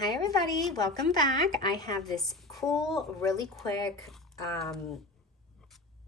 Hi everybody, welcome back. I have this cool, really quick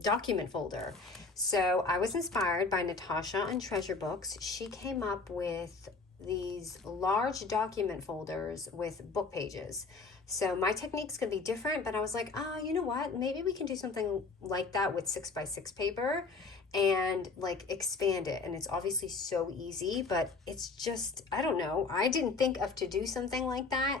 document folder. So I was inspired by Natasha on Treasure Books. She came up with these large document folders with book pages. So my technique's gonna be different, but I was like, you know what? Maybe we can do something like that with 6x6 paper and like expand it. And it's obviously so easy, but it's just, I don't know. I didn't think of to do something like that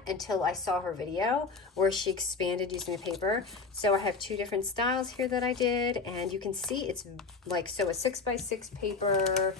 until I saw her video where she expanded using the paper. So I have two different styles here that I did, and you can see it's like, so a 6x6 paper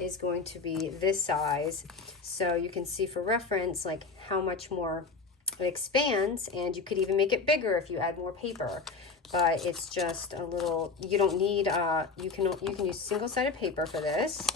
is going to be this size. So you can see for reference, like how much more it expands, and you could even make it bigger if you add more paper. But it's just a little, you don't need, you can use single-sided paper for this,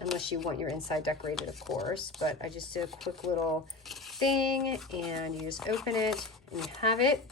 unless you want your inside decorated, of course. But I just did a quick little thing, and you just open it, and you have it.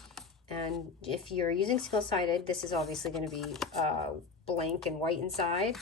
And if you're using single-sided, this is obviously going to be blank and white inside.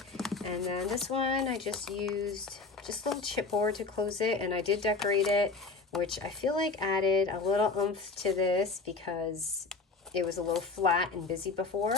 And then this one, I just used just a little chipboard to close it, and I did decorate it, which I feel like added a little oomph to this because it was a little flat and busy before.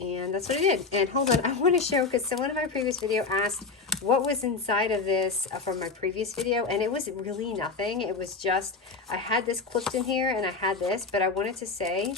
And that's what I did. And hold on, I want to show, because someone in my previous video asked what was inside of this from my previous video, and it was really nothing. It was just, I had this clipped in here and I had this, but I wanted to say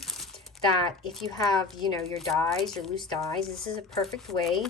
that if you have, you know, your dies, your loose dies, this is a perfect way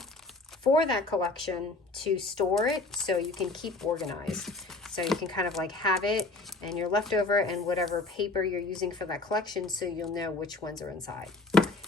for that collection to store it so you can keep organized. So you can kind of like have it and your leftover and whatever paper you're using for that collection, so you'll know which ones are inside.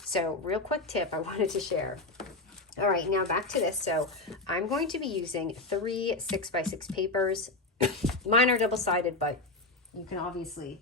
So real quick tip I wanted to share. All right, now back to this. So I'm going to be using 3 6x6 papers. Mine are double-sided, but you can obviously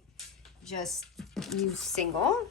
just use single.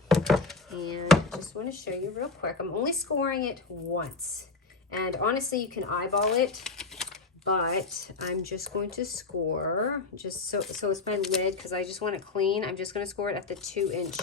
And I just want to show you real quick. I'm only scoring it once. And honestly, you can eyeball it, but I'm just going to score, just so it's my lid, because I just want it clean. I'm just going to score it at the 2-inch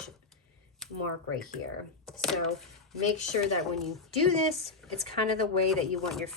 mark right here. So make sure that when you do this, it's kind of the way that you want your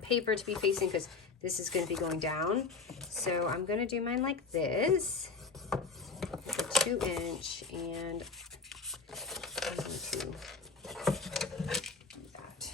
paper to be facing, because this is going to be going down. So I'm going to do mine like this, with a 2-inch, and I'm going to do that.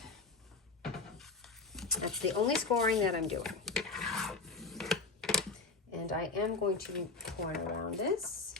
That's the only scoring that I'm doing. And I am going to be pouring around this.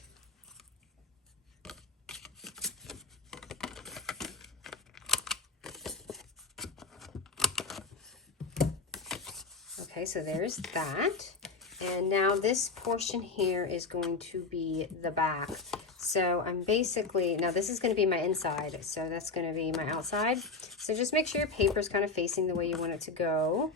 Okay, so there's that. And now this portion here is going to be the back. So I'm basically, now this is going to be my inside, so that's going to be my outside. So just make sure your paper is kind of facing the way you want it to go.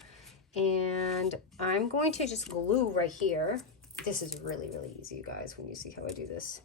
And I'm going to just glue right here. This is really, really easy, you guys, when you see how I do this.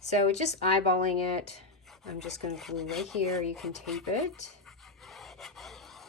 So just eyeballing it, I'm just going to glue right here. You can tape it.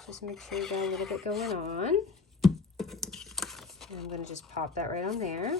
Just make sure you got a little bit going on. And I'm going to just pop that right on there.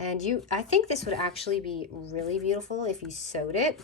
And I think this would actually be really beautiful if you sewed it,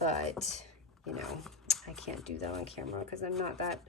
but you know, I can't do that on camera because I'm not that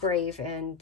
brave. And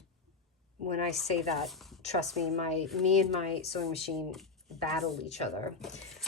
when I say that, trust me, me and my sewing machine battle each other.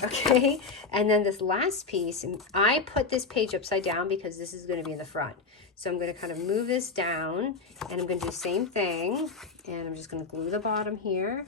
Okay, and then this last piece, I put this page upside down because this is going to be in the front. So I'm going to kind of move this down, and I'm going to do the same thing, and I'm just going to glue the bottom here.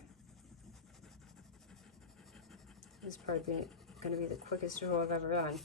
This is probably going to be the quickest row I've ever done.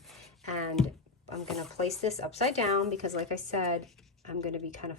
And I'm going to place this upside down because, like I said, I'm going to be kind of,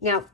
now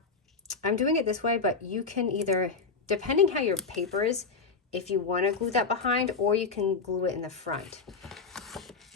I'm doing it this way, but you can either, depending how your paper is, if you want to glue that behind, or you can glue it in the front.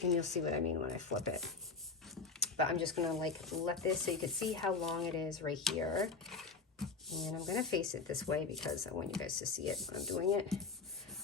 And you'll see what I mean when I flip it. But I'm just going to like let this so you can see how long it is right here. And I'm going to face it this way because I want you guys to see it when I'm doing it.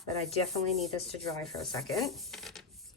But I definitely need this to dry for a second.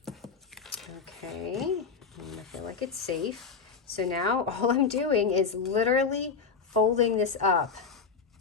Okay, and I feel like it's safe. So now all I'm doing is literally folding this up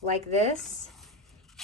like this,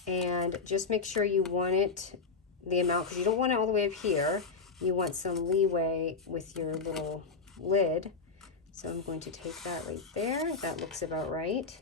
and just make sure you want it, the amount, because you don't want it all the way up here. You want some leeway with your little lid. So I'm going to take that right there. That looks about right.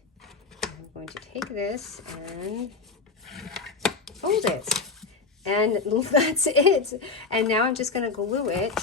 I'm going to take this and hold it. And that's it. And now I'm just going to glue it,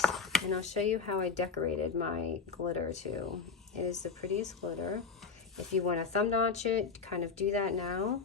and I'll show you how I decorated my glitter too. It is the prettiest glitter. If you want to thumb notch it, kind of do that now.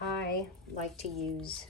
I like to use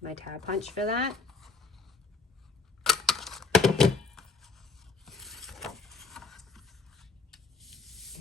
my tab punch for that.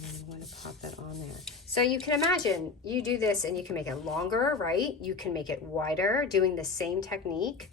I'm going to pop that on there. So you can imagine you do this and you can make it longer, right? You can make it wider doing the same technique.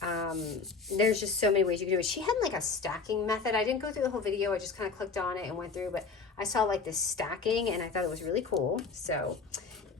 There's just so many ways you can do it. She had like a stacking method. I didn't go through the whole video. I just kind of clicked on it and went through, but I saw like this stacking and I thought it was really cool. So,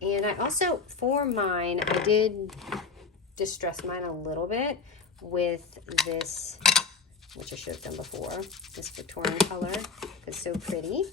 and I also, for mine, I did distress mine a little bit with this, which I should have done before, this Victorian color. It's so pretty.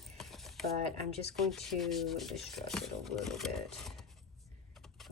But I'm just going to distress it a little bit.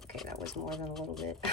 Okay, that was more than a little bit.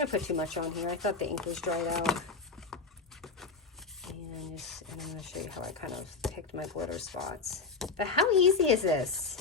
I put too much on here. I thought the ink was dried out. And I'm going to show you how I kind of picked my glitter spots. But how easy is this?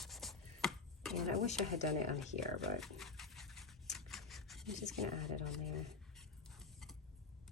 And I wish I had done it on here, but I'm just going to add it on there.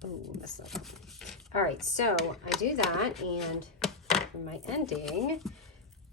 Oh, messed that up. All right, so I do that, and for my ending,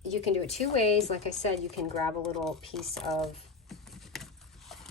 you can do it two ways. Like I said, you can grab a little piece of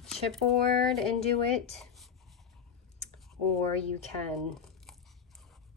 chipboard and do it, or you can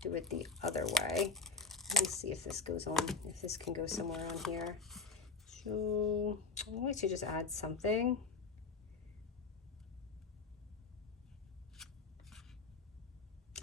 do it the other way. Let me see if this goes on, if this can go somewhere on here. So I like to just add something.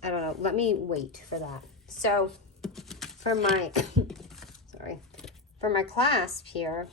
I don't know, let me wait for that. So for my, for my clasp here,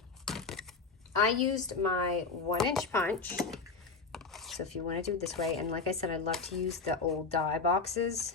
I used my 1-inch punch. So if you want to do it this way, and like I said, I love to use the old die boxes.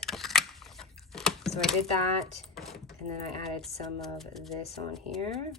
So I did that, and then I added some of this on here.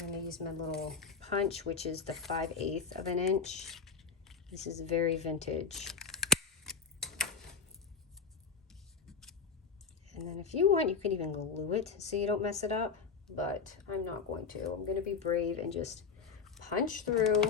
And I used my little punch, which is the 5/8 of an inch. This is very vintage. And then if you want, you can even glue it so you don't mess it up, but I'm not going to. I'm going to be brave and just punch through.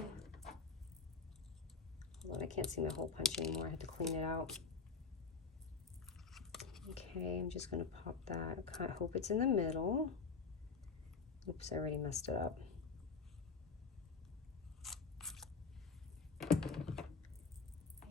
Hold on, I can't see my hole punch anymore. I had to clean it out. Okay, I'm just going to pop that. I hope it's in the middle. Oops, I already messed it up.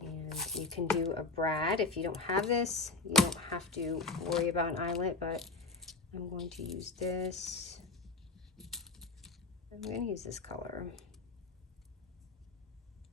And you can do a brad. If you don't have this, you don't have to worry about an eyelet, but I'm going to use this. I'm going to use this color.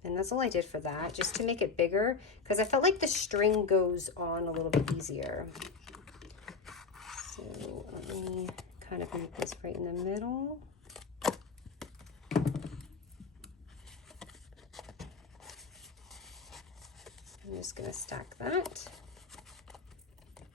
And that's all I did for that, just to make it bigger, because I felt like the string goes on a little bit easier. So let me kind of make this right in the middle. I'm just going to stack that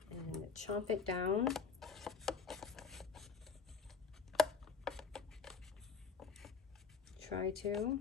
and chomp it down. Try to.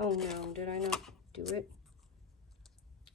Oh no, did I not do it?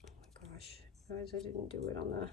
Oh my gosh, guys, I didn't do it on the...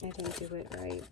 I didn't do it right.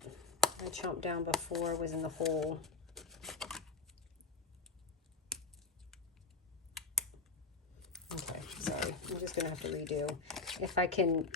I chomped down before it was in the hole. Okay, sorry. I'm just gonna have to redo. If I can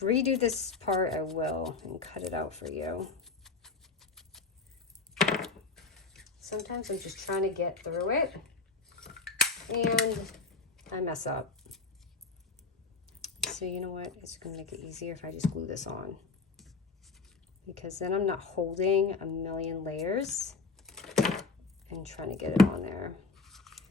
redo this part, I will, and cut it out for you. Sometimes I'm just trying to get through it, and I mess up. So you know what? It's gonna make it easier if I just glue this on, because then I'm not holding a million layers and trying to get it on there.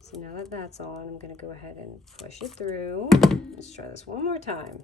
So now that that's on, I'm gonna go ahead and push it through. Let's try this one more time.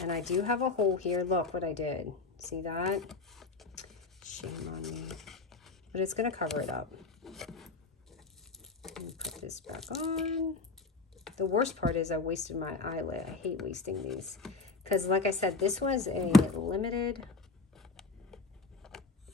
And I do have a hole here. Look what I did. See that? Shame on me. But it's gonna cover it up. Let me put this back on. The worst part is I wasted my eyelet. I hate wasting these, because like I said, this was a limited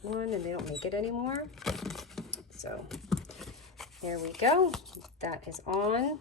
one and they don't make it anymore. So There we go. That is on.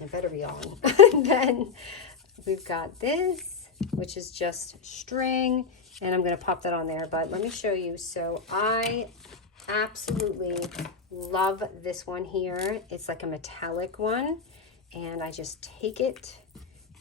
It better be on. And then we've got this, which is just string, and I'm going to pop that on there, but let me show you. So I absolutely love this one here. It's like a metallic one, and I just take it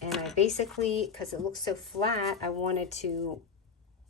and I basically, because it looks so flat, I wanted to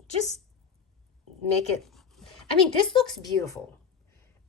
just make it, I mean, this looks beautiful.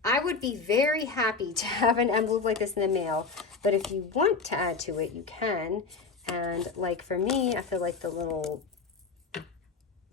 I would be very happy to have an envelope like this in the mail, but if you want to add to it, you can. And like for me, I feel like the little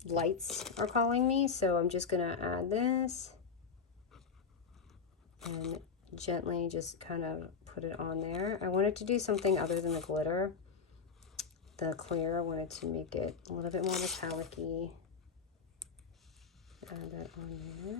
lights are calling me, so I'm just gonna add this and gently just kind of put it on there. I wanted to do something other than the glitter. The clear, I wanted to make it a little bit more metallic-y. Add that on there.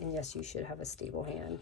And yes, you should have a stable hand,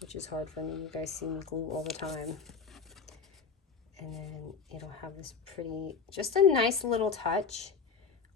which is hard for me. You guys see me glue all the time. And then it'll have this pretty, just a nice little touch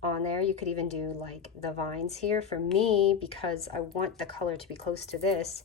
on there. You could even do like the vines here. For me, because I want the color to be close to this,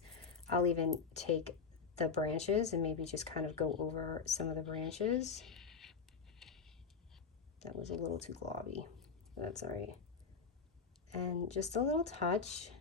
I'll even take the branches and maybe just kind of go over some of the branches. That was a little too globby, but that's all right. And just a little touch,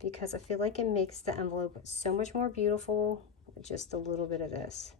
because I feel like it makes the envelope so much more beautiful with just a little bit of this.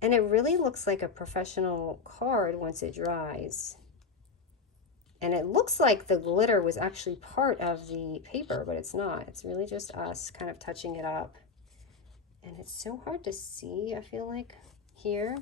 And it really looks like a professional card once it dries. And it looks like the glitter was actually part of the paper, but it's not. It's really just us kind of touching it up. And it's so hard to see, I feel like, here.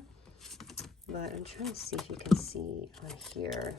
But I'm trying to see if you can see on here,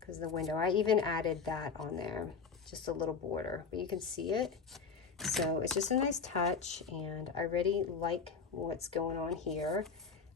because the window, I even added that on there, just a little border, but you can see it. So it's just a nice touch, and I really like what's going on here.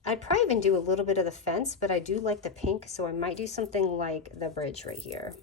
I'd probably even do a little bit of the fence, but I do like the pink, so I might do something like the bridge right here.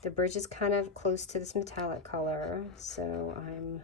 The bridge is kind of close to this metallic color, so I'm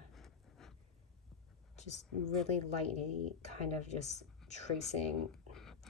just really lightly kind of just tracing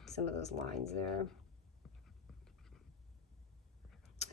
some of those lines there.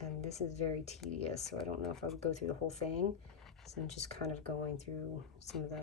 And this is very tedious, so I don't know if I would go through the whole thing. So I'm just kind of going through some of the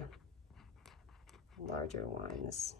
larger ones.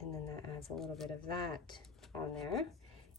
And then that adds a little bit of that on there.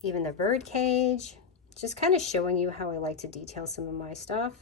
Even the bird cage, just kind of showing you how I like to detail some of my stuff.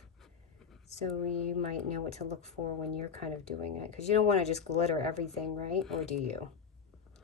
So you might know what to look for when you're kind of doing it, because you don't want to just glitter everything, right? Or do you?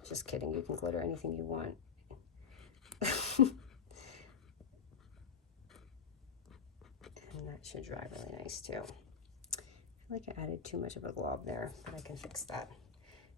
Just kidding, you can glitter anything you want. And that should dry really nice too. I feel like I added too much of a glob there, but I can fix that.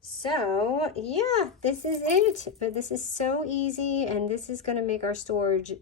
So yeah, this is it. But this is so easy, and this is going to make our storage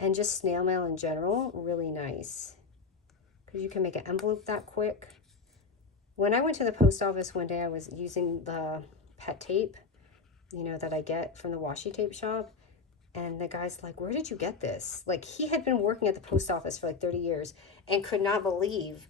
and just snail mail in general really nice, because you can make an envelope that quick. When I went to the post office one day, I was using the pet tape, you know, that I get from the washi tape shop. And the guy's like, where did you get this? Like, he had been working at the post office for like 30 years and could not believe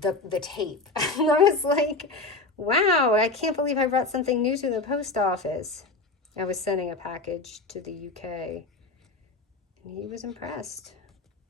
the tape. And I was like, wow, I can't believe I brought something new to the post office. I was sending a package to the UK, and he was impressed.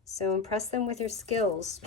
So impress them with your skills.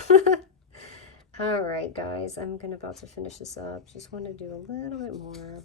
All right, guys, I'm about to finish this up. Just want to do a little bit more.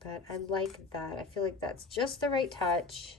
But I like that. I feel like that's just the right touch,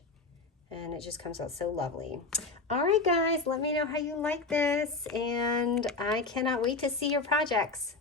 and it just comes out so lovely. All right, guys, let me know how you like this, and I cannot wait to see your projects.